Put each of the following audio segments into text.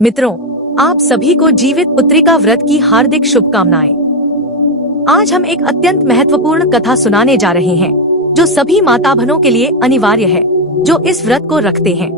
मित्रों, आप सभी को जीवित पुत्रिका व्रत की हार्दिक शुभकामनाएं। आज हम एक अत्यंत महत्वपूर्ण कथा सुनाने जा रहे हैं, जो सभी माता बहनों के लिए अनिवार्य है, जो इस व्रत को रखते हैं।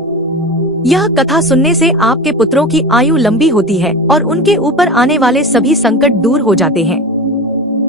यह कथा सुनने से आपके पुत्रों की आयु लंबी होती है और उनके ऊपर आने वाले सभी संकट दूर हो जाते हैं।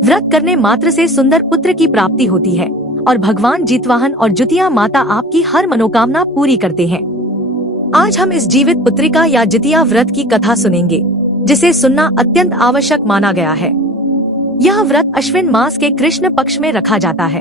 व्रत करने मात्र से सुंदर पुत्र की प्राप्ति होती है और भगवान जितवाहन और जितिया माता आपकी हर मनोकामना पूरी करते हैं। आज हम इस जीवित पुत्रिका या जितिया व्रत की कथा सुनेंगे, जिसे सुनना अत्यंत आवश्यक माना गया है। यह व्रत अश्विन मास के कृष्ण पक्ष में रखा जाता है।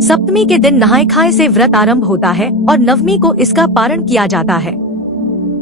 सप्तमी के दिन नहाए खाए से व्रत आरंभ होता है और नवमी को इसका पारण किया जाता है।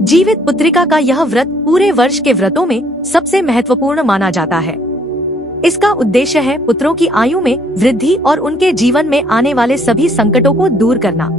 जीवित पुत्रिका का यह व्रत पूरे वर्ष के व्रतों में सबसे महत्वपूर्ण माना जाता है। इसका उद्देश्य है पुत्रों की आयु में वृद्धि और उनके जीवन में आने वाले सभी संकटों को दूर करना।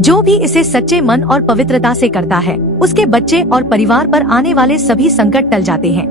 जो भी इसे सच्चे मन और पवित्रता से करता है, उसके बच्चे और परिवार पर आने वाले सभी संकट टल जाते हैं।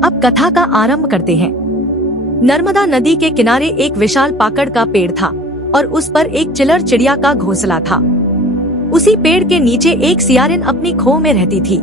अब कथा का आरंभ करते हैं। नर्मदा नदी के किनारे एक विशाल पाकड़ का पेड़ था और उस पर एक चिलर चिड़िया का घोंसला था। उसी पेड़ के नीचे एक सियारिन अपनी खो में रहती थी।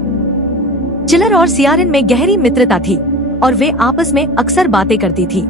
चिलर और सियारिन में गहरी मित्रता थी और वे आपस में अक्सर बातें करती थी।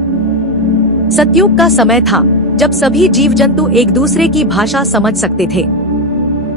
सतयुग का समय था, जब सभी जीव जंतु एक दूसरे की भाषा समझ सकते थे।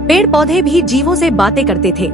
पेड़ पौधे भी जीवों से बातें करते थे।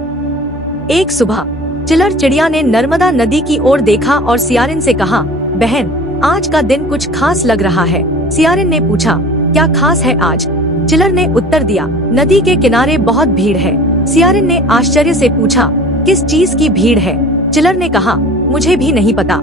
एक सुबह चिलर चिड़िया ने नर्मदा नदी की ओर देखा और सियारिन से कहा, बहन, आज का दिन कुछ खास लग रहा है। सियारिन ने पूछा, क्या खास है आज? चिलर ने उत्तर दिया, नदी के किनारे बहुत भीड़ है। सियारिन ने आश्चर्य से पूछा, किस चीज की भीड़ है? चिलर ने कहा, मुझे भी नहीं पता।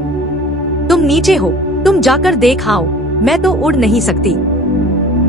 तुम नीचे हो, तुम जाकर देख आओ, मैं तो उड़ नहीं सकती।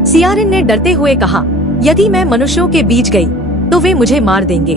सियारिन ने डरते हुए कहा, यदि मैं मनुष्यों के बीच गई तो वे मुझे मार देंगे।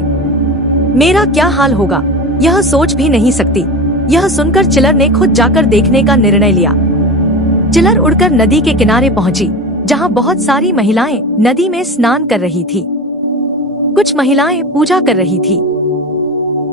मेरा क्या हाल होगा, यह सोच भी नहीं सकती। यह सुनकर चिलर ने खुद जाकर देखने का निर्णय लिया। चिलर उड़कर नदी के किनारे पहुंची, जहां बहुत सारी महिलाएं नदी में स्नान कर रही थी। कुछ महिलाएं पूजा कर रही थी।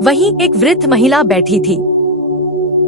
वहीं एक वृद्ध महिला बैठी थी।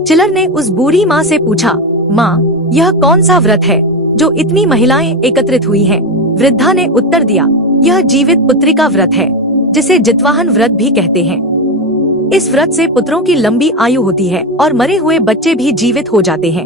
चिलर ने उस बूढ़ी माँ से पूछा, माँ, यह कौन सा व्रत है जो इतनी महिलाएं एकत्रित हुई हैं? वृद्धा ने उत्तर दिया, यह जीवित पुत्रिका व्रत है, जिसे जितवाहन व्रत भी कहते हैं। इस व्रत से पुत्रों की लंबी आयु होती है और मरे हुए बच्चे भी जीवित हो जाते हैं।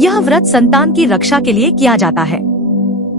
यह व्रत संतान की रक्षा के लिए किया जाता है।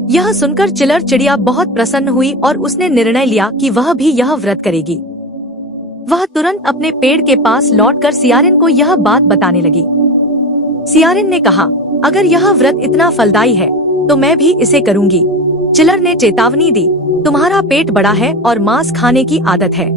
यह सुनकर चिलर चिड़िया बहुत प्रसन्न हुई और उसने निर्णय लिया कि वह भी यह व्रत करेगी। वह तुरंत अपने पेड़ के पास लौटकर सियारिन को यह बात बताने लगी। सियारिन ने कहा, अगर यह व्रत इतना फलदायी है तो मैं भी इसे करूंगी। चिलर ने चेतावनी दी, तुम्हारा पेट बड़ा है और मांस खाने की आदत है,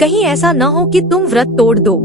कहीं ऐसा न हो कि तुम व्रत तोड़ दो।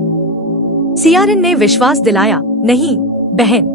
सियारिन ने विश्वास दिलाया, नहीं बहन,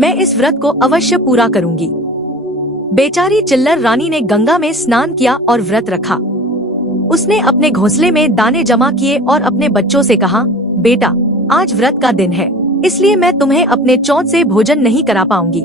मैं इस व्रत को अवश्य पूरा करूंगी। बेचारी चिल्लर रानी ने गंगा में स्नान किया और व्रत रखा। उसने अपने घोंसले में दाने जमा किए और अपने बच्चों से कहा, बेटा, आज व्रत का दिन है, इसलिए मैं तुम्हें अपने चौथ से भोजन नहीं करा पाऊंगी।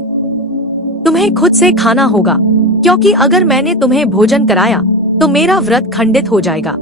तुम्हें खुद से खाना होगा, क्योंकि अगर मैंने तुम्हें भोजन कराया तो मेरा व्रत खंडित हो जाएगा।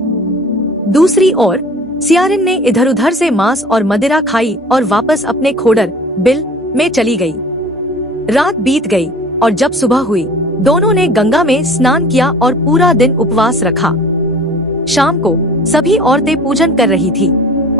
दूसरी ओर सियारिन ने इधर उधर से मांस और मदिरा खाई और वापस अपने खोडर बिल में चली गई। रात बीत गई और जब सुबह हुई, दोनों ने गंगा में स्नान किया और पूरा दिन उपवास रखा। शाम को सभी औरतें पूजन कर रही थी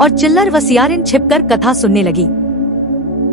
और चिल्लर व सियारिन छिपकर कथा सुनने लगी।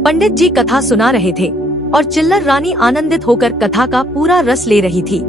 पंडित जी कथा सुना रहे थे और चिल्लर रानी आनंदित होकर कथा का पूरा रस ले रही थी।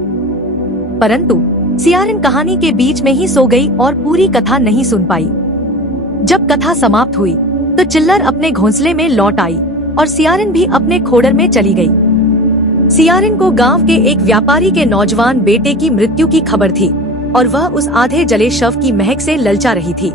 परंतु सियारिन कहानी के बीच में ही सो गई और पूरी कथा नहीं सुन पाई। जब कथा समाप्त हुई तो चिल्लर अपने घोंसले में लौट आई और सियारिन भी अपने खोडर में चली गई। सियारिन को गांव के एक व्यापारी के नौजवान बेटे की मृत्यु की खबर थी और वह उस आधे जले शव की महक से ललचा रही थी।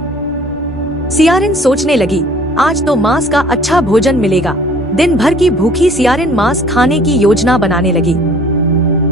सियारिन सोचने लगी, आज तो मांस का अच्छा भोजन मिलेगा। दिन भर की भूखी सियारिन मांस खाने की योजना बनाने लगी।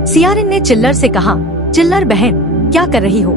सियारिन ने चिल्लर से कहा, चिल्लर बहन, क्या कर रही हो?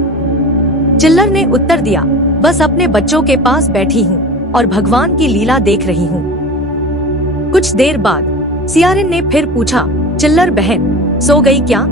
चिल्लर ने उत्तर दिया, बस अपने बच्चों के पास बैठी हूँ और भगवान की लीला देख रही हूँ। कुछ देर बाद सियारिन ने फिर पूछा, चिल्लर बहन, सो गई क्या?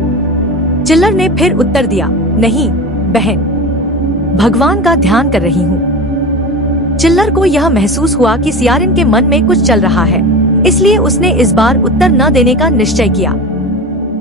चिल्लर ने फिर उत्तर दिया, नहीं बहन, भगवान का ध्यान कर रही हूँ। चिल्लर को यह महसूस हुआ कि सियारिन के मन में कुछ चल रहा है, इसलिए उसने इस बार उत्तर न देने का निश्चय किया।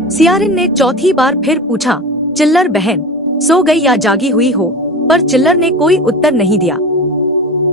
सियारिन ने चौथी बार फिर पूछा, चिल्लर बहन, सो गई या जागी हुई हो? पर चिल्लर ने कोई उत्तर नहीं दिया।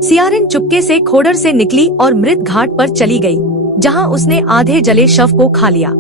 सियारिन चुपके से खोडर से निकली और मृत घाट पर चली गई, जहां उसने आधे जले शव को खा लिया।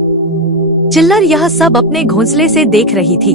चिल्लर यह सब अपने घोंसले से देख रही थी।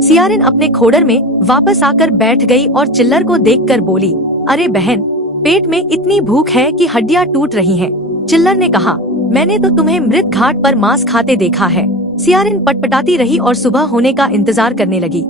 सियारिन अपने खोडर में वापस आकर बैठ गई और चिल्लर को देखकर बोली, अरे बहन, पेट में इतनी भूख है कि हड्डियां टूट रही हैं। चिल्लर ने कहा, मैंने तो तुम्हें मृत घाट पर मांस खाते देखा है। सियारिन पटपटाती रही और सुबह होने का इंतजार करने लगी।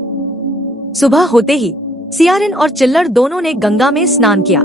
सुबह होते ही सियारिन और चिल्लर दोनों ने गंगा में स्नान किया।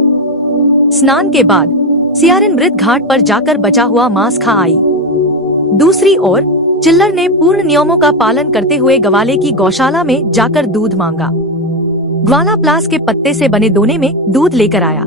स्नान के बाद सियारिन मृत घाट पर जाकर बचा हुआ मांस खा आई। दूसरी ओर चिल्लर ने पूर्ण नियमों का पालन करते हुए ग्वाले की गौशाला में जाकर दूध मांगा। ग्वाला प्लास के पत्ते से बने दोने में दूध लेकर आया।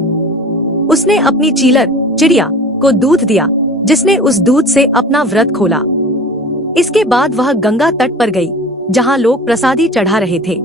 उसने अपनी चीलर चिड़िया को दूध दिया, जिसने उस दूध से अपना व्रत खोला। इसके बाद वह गंगा तट पर गई, जहां लोग प्रसादी चढ़ा रहे थे।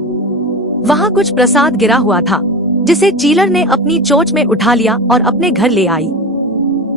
वहां कुछ प्रसाद गिरा हुआ था, जिसे चीलर ने अपनी चोंच में उठा लिया और अपने घर ले आई।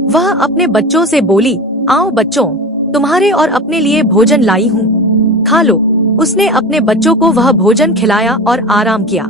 वह अपने बच्चों से बोली, आओ बच्चों, तुम्हारे और अपने लिए भोजन लाई हूँ, खा लो। उसने अपने बच्चों को वह भोजन खिलाया और आराम किया।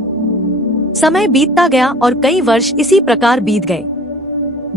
समय बीतता गया और कई वर्ष इसी प्रकार बीत गए।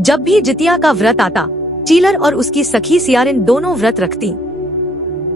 जब भी जितिया का व्रत आता, चीलर और उसकी सखी सियारिन दोनों व्रत रखती।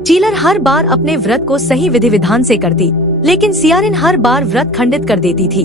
चीलर हर बार अपने व्रत को सही विधि विधान से करती, लेकिन सियारिन हर बार व्रत खंडित कर देती थी।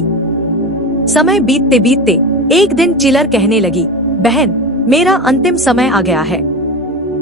समय बीतते बीतते एक दिन चीलर कहने लगी, बहन, मेरा अंतिम समय आ गया है।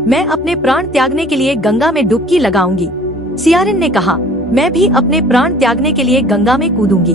मैं अपने प्राण त्यागने के लिए गंगा में डुबकी लगाऊंगी। सियारिन ने कहा, मैं भी अपने प्राण त्यागने के लिए गंगा में कूदूंगी।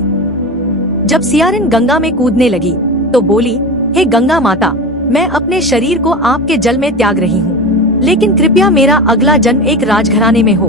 जब सियारिन गंगा में कूदने लगी तो बोली, हे गंगा माता, मैं अपने शरीर को आपके जल में त्याग रही हूँ, लेकिन कृपया मेरा अगला जन्म एक राजघराने में हो।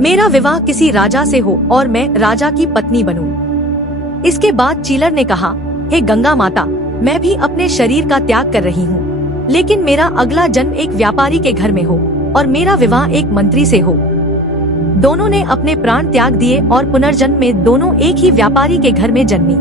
मेरा विवाह किसी राजा से हो और मैं राजा की पत्नी बनूं। इसके बाद चीलर ने कहा, हे गंगा माता, मैं भी अपने शरीर का त्याग कर रही हूँ, लेकिन मेरा अगला जन्म एक व्यापारी के घर में हो और मेरा विवाह एक मंत्री से हो। दोनों ने अपने प्राण त्याग दिए और पुनर्जन्म में दोनों एक ही व्यापारी के घर में जन्मी।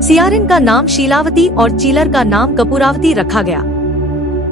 सियारिन का नाम शीलावती और चीलर का नाम कपूरावती रखा गया।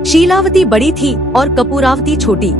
शीलावती बड़ी थी और कपूरावती छोटी।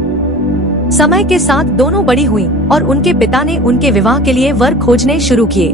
समय के साथ दोनों बड़ी हुईं और उनके पिता ने उनके विवाह के लिए वर खोजने शुरू किए।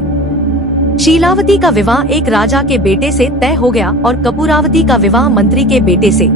शीलावती का विवाह एक राजा के बेटे से तय हो गया और कपूरावती का विवाह मंत्री के बेटे से।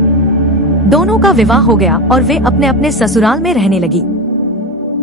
दोनों का विवाह हो गया और वे अपने अपने ससुराल में रहने लगी।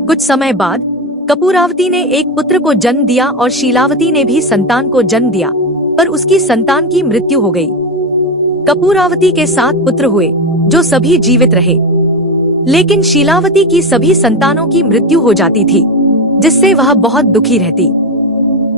कुछ समय बाद कपूरावती ने एक पुत्र को जन्म दिया और शीलावती ने भी संतान को जन्म दिया, पर उसकी संतान की मृत्यु हो गई। कपूरावती के 7 पुत्र हुए, जो सभी जीवित रहे, लेकिन शीलावती की सभी संतानों की मृत्यु हो जाती थी, जिससे वह बहुत दुखी रहती।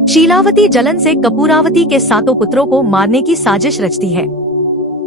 शीलावती जलन से कपूरावती के 7 पुत्रों को मारने की साजिश रचती है।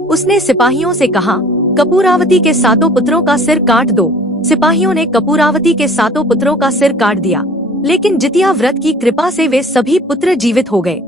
उसने सिपाहियों से कहा, कपूरावती के 7 पुत्रों का सिर काट दो। सिपाहियों ने कपूरावती के 7 पुत्रों का सिर काट दिया, लेकिन जितिया व्रत की कृपा से वे सभी पुत्र जीवित हो गए।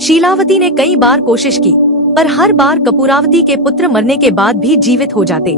शीलावती ने कई बार कोशिश की, पर हर बार कपूरावती के पुत्र मरने के बाद भी जीवित हो जाते।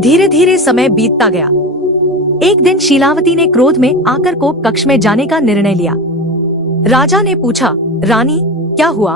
धीरे धीरे समय बीतता गया। एक दिन शीलावती ने क्रोध में आकर कोप कक्ष में जाने का निर्णय लिया। राजा ने पूछा, रानी, क्या हुआ?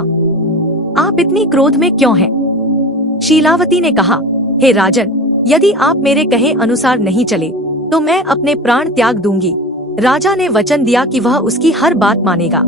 आप इतनी क्रोध में क्यों हैं? शीलावती ने कहा, हे राजन, यदि आप मेरे कहे अनुसार नहीं चले तो मैं अपने प्राण त्याग दूंगी। राजा ने वचन दिया कि वह उसकी हर बात मानेगा।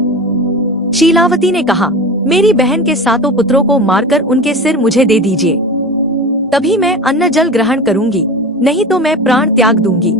शीलावती ने कहा, मेरी बहन के 7 पुत्रों को मारकर उनके सिर मुझे दे दीजिए, तभी मैं अन्न जल ग्रहण करूंगी, नहीं तो मैं प्राण त्याग दूंगी।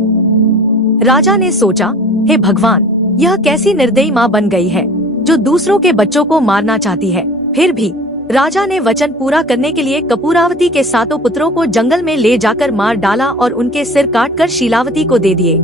राजा ने सोचा, हे भगवान, यह कैसी निर्दयी माँ बन गई है, जो दूसरों के बच्चों को मारना चाहती है। फिर भी राजा ने वचन पूरा करने के लिए कपूरावती के 7 पुत्रों को जंगल में ले जाकर मार डाला और उनके सिर काटकर शीलावती को दे दिए।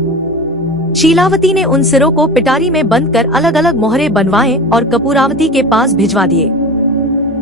शीलावती ने उन सिरों को पिटारी में बंद कर अलग अलग मोहरे बनवाए और कपूरावती के पास भिजवा दिए।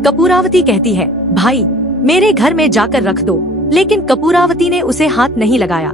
कपूरावती कहती है, भाई, मेरे घर में जाकर रख दो, लेकिन कपूरावती ने उसे हाथ नहीं लगाया।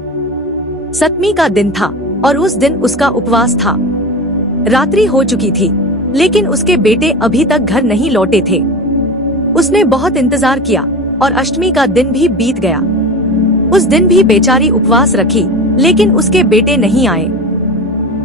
7वीं का दिन था और उस दिन उसका उपवास था। रात्रि हो चुकी थी, लेकिन उसके बेटे अभी तक घर नहीं लौटे थे। उसने बहुत इंतजार किया और अष्टमी का दिन भी बीत गया। उस दिन भी बेचारी उपवास रखी, लेकिन उसके बेटे नहीं आए।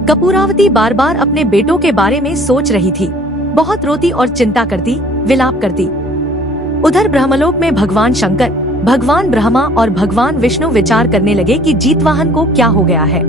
कपूरावती बार बार अपने बेटों के बारे में सोच रही थी, बहुत रोती और चिंता करती, विलाप करती। उधर ब्रह्मलोक में भगवान शंकर, भगवान ब्रह्मा और भगवान विष्णु विचार करने लगे कि जीतवाहन को क्या हो गया है।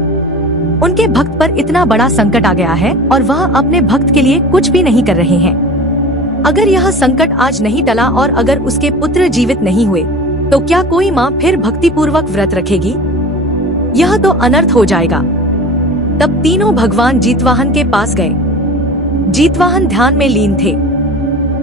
उनके भक्त पर इतना बड़ा संकट आ गया है और वह अपने भक्त के लिए कुछ भी नहीं कर रहे हैं। अगर यह संकट आज नहीं टला और अगर उसके पुत्र जीवित नहीं हुए तो क्या कोई माँ फिर भक्तिपूर्वक व्रत रखेगी? यह तो अनर्थ हो जाएगा। तब तीनों भगवान जीतवाहन के पास गए। जीतवाहन ध्यान में लीन थे।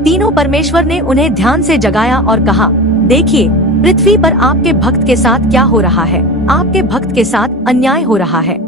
तीनों परमेश्वर ने उन्हें ध्यान से जगाया और कहा, देखिए, पृथ्वी पर आपके भक्त के साथ क्या हो रहा है। आपके भक्त के साथ अन्याय हो रहा है।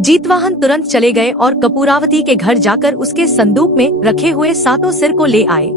जीतवाहन तुरंत चले गए और कपूरावती के घर जाकर उसके संदूक में रखे हुए 7 सिर को ले आए।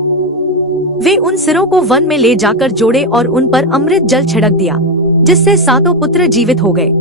वे उन सिरों को वन में ले जाकर जोड़े और उन पर अमृत जल छिड़क दिया, जिससे 7 पुत्र जीवित हो गए।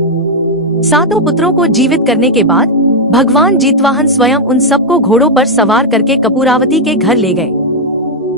7 पुत्रों को जीवित करने के बाद भगवान जीतवाहन स्वयं उन सबको घोड़ों पर सवार करके कपूरावती के घर ले गए।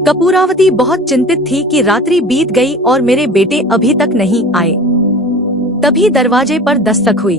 कपूरावती बहुत चिंतित थी कि रात्रि बीत गई और मेरे बेटे अभी तक नहीं आए। तभी दरवाजे पर दस्तक हुई।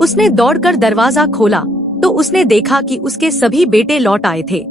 उसने दौड़कर दरवाजा खोला तो उसने देखा कि उसके सभी बेटे लौट आए थे।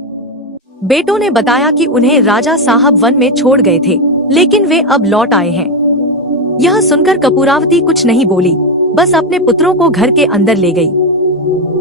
बेटों ने बताया कि उन्हें राजा साहब वन में छोड़ गए थे, लेकिन वे अब लौट आए हैं। यह सुनकर कपूरावती कुछ नहीं बोली, बस अपने पुत्रों को घर के अंदर ले गई।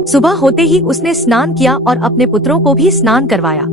सुबह होते ही उसने स्नान किया और अपने पुत्रों को भी स्नान करवाया।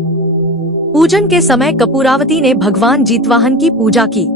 पूजन के समय कपूरावती ने भगवान जीतवाहन की पूजा की।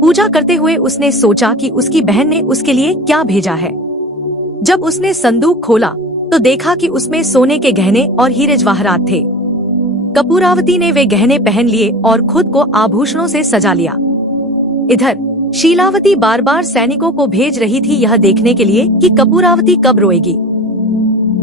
पूजा करते हुए उसने सोचा कि उसकी बहन ने उसके लिए क्या भेजा है। जब उसने संदूक खोला तो देखा कि उसमें सोने के गहने और हीरे जवाहरात थे। कपूरावती ने वे गहने पहन लिए और खुद को आभूषणों से सजा लिया। इधर शीलावती बार बार सैनिकों को भेज रही थी यह देखने के लिए कि कपूरावती कब रोएगी।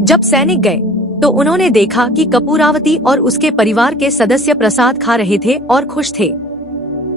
जब सैनिक गए तो उन्होंने देखा कि कपूरावती और उसके परिवार के सदस्य प्रसाद खा रहे थे और खुश थे।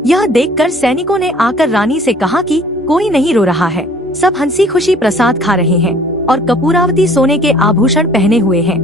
यह देखकर सैनिकों ने आकर रानी से कहा कि कोई नहीं रो रहा है, सब हंसी खुशी प्रसाद खा रहे हैं और कपूरावती सोने के आभूषण पहने हुए हैं।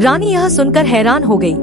रानी यह सुनकर हैरान हो गई।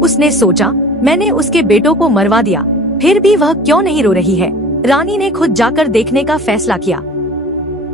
उसने सोचा, मैंने उसके बेटों को मरवा दिया, फिर भी वह क्यों नहीं रो रही है। रानी ने खुद जाकर देखने का फैसला किया।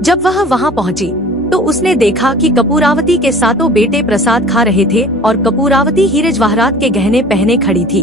जब वह वहां पहुंची तो उसने देखा कि कपूरावती के 7 बेटे प्रसाद खा रहे थे और कपूरावती हीरे जवाहरात के गहने पहने खड़ी थी।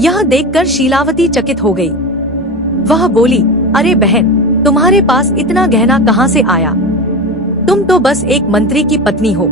यह देखकर शीलावती चकित हो गई। वह बोली, अरे बहन, तुम्हारे पास इतना गहना कहाँ से आया? तुम तो बस एक मंत्री की पत्नी हो।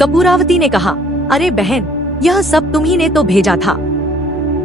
कपूरावती ने कहा, अरे बहन, यह सब तुम ही ने तो भेजा था।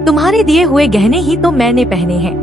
तुम्हारे दिए हुए गहने ही तो मैंने पहने हैं।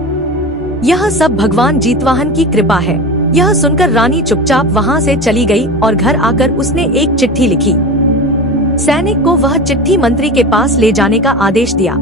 यह सब भगवान जीतवाहन की कृपा है। यह सुनकर रानी चुपचाप वहाँ से चली गई और घर आकर उसने एक चिट्ठी लिखी। सैनिक को वह चिट्ठी मंत्री के पास ले जाने का आदेश दिया।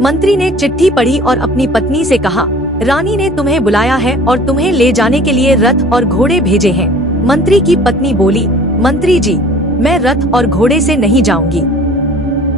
मंत्री ने चिट्ठी पढ़ी और अपनी पत्नी से कहा, रानी ने तुम्हें बुलाया है और तुम्हें ले जाने के लिए रथ और घोड़े भेजे हैं। मंत्री की पत्नी बोली, मंत्री जी, मैं रथ और घोड़े से नहीं जाऊंगी।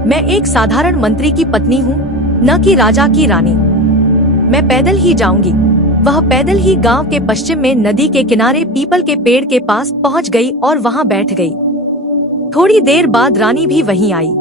मैं एक साधारण मंत्री की पत्नी हूँ, न कि राजा की रानी। मैं पैदल ही जाऊंगी। वह पैदल ही गांव के पश्चिम में नदी के किनारे पीपल के पेड़ के पास पहुंच गई और वहां बैठ गई। थोड़ी देर बाद रानी भी वहीं आई।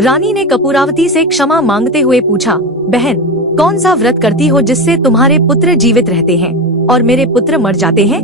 रानी ने कपूरावती से क्षमा मांगते हुए पूछा, बहन, कौन सा व्रत करती हो जिससे तुम्हारे पुत्र जीवित रहते हैं और मेरे पुत्र मर जाते हैं?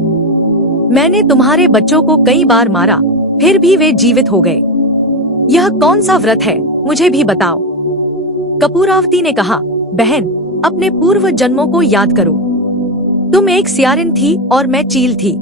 मैंने तुम्हारे बच्चों को कई बार मारा, फिर भी वे जीवित हो गए। यह कौन सा व्रत है, मुझे भी बताओ। कपूरावती ने कहा, बहन, अपने पूर्व जन्मों को याद करो। तुम एक सियारिन थी और मैं चील थी।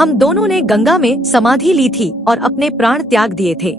हम दोनों ने गंगा में समाधि ली थी और अपने प्राण त्याग दिए थे।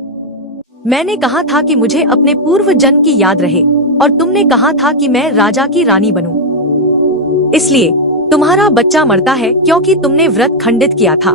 मैंने कहा था कि मुझे अपने पूर्व जन्म की याद रहे और तुमने कहा था कि मैं राजा की रानी बनूं। इसलिए तुम्हारा बच्चा मरता है क्योंकि तुमने व्रत खंडित किया था।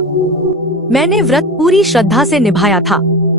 मैंने व्रत पूरी श्रद्धा से निभाया था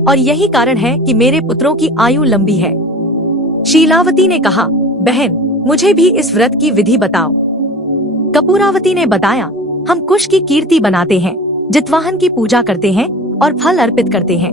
और यही कारण है कि मेरे पुत्रों की आयु लंबी है। शीलावती ने कहा, बहन, मुझे भी इस व्रत की विधि बताओ। कपूरावती ने बताया, हम कुश की कीर्ति बनाते हैं, जितवाहन की पूजा करते हैं और फल अर्पित करते हैं।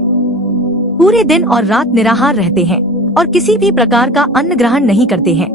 पूरे दिन और रात निराहार रहते हैं और किसी भी प्रकार का अन्न ग्रहण नहीं करते हैं।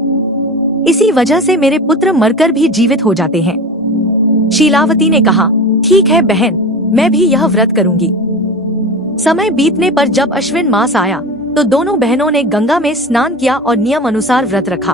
इसी वजह से मेरे पुत्र मरकर भी जीवित हो जाते हैं। शीलावती ने कहा, ठीक है बहन, मैं भी यह व्रत करूंगी। समय बीतने पर जब अश्विन मास आया तो दोनों बहनों ने गंगा में स्नान किया और नियम अनुसार व्रत रखा।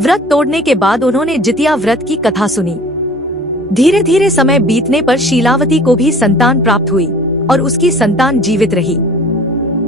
व्रत तोड़ने के बाद उन्होंने जितिया व्रत की कथा सुनी। धीरे धीरे समय बीतने पर शीलावती को भी संतान प्राप्त हुई और उसकी संतान जीवित रही।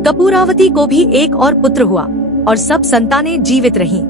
कपूरावती को भी एक और पुत्र हुआ और सब संतानें जीवित रहीं।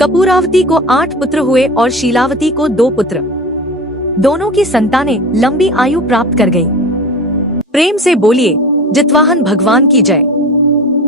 कपूरावती को 8 पुत्र हुए और शीलावती को 2 पुत्र। दोनों की संतानें लंबी आयु प्राप्त कर गयी। प्रेम से बोलिए जितवाहन भगवान की जय,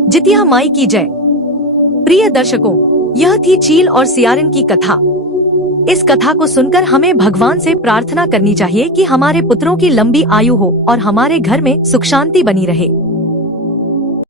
जितिया माई की जय। प्रिय दर्शकों, यह थी चील और सियारिन की कथा। इस कथा को सुनकर हमें भगवान से प्रार्थना करनी चाहिए कि हमारे पुत्रों की लंबी आयु हो और हमारे घर में सुख शांति बनी रहे।